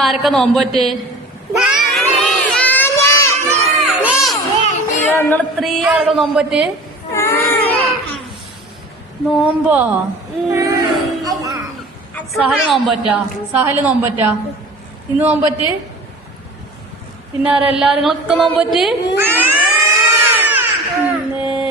ആരൊക്കെ നോമ്പോറ്റ് നിങ്ങൾ 3 ആളുകൾ നോമ്പോറ്റ് നോമ്പോ സഹല് നോമ്പോറ്റാ ഇന്ന് നോമ്പോറ്റ് പിന്നെ ആരെല്ലാരും നിങ്ങളൊക്കെ നോമ്പോറ്റ്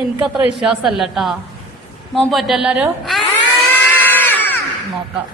എനിക്കത്ര വിശ്വാസല്ല കേട്ടാ നോമ്പോറ്റ എല്ലാരും നോക്കാം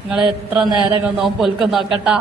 നിങ്ങൾ എത്ര നേരം നോമ്പൊൽക്കും നോക്കട്ടാ.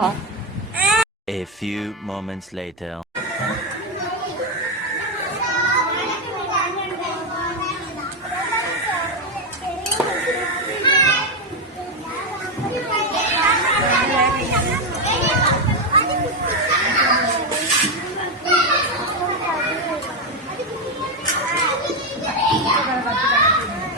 A few moments later.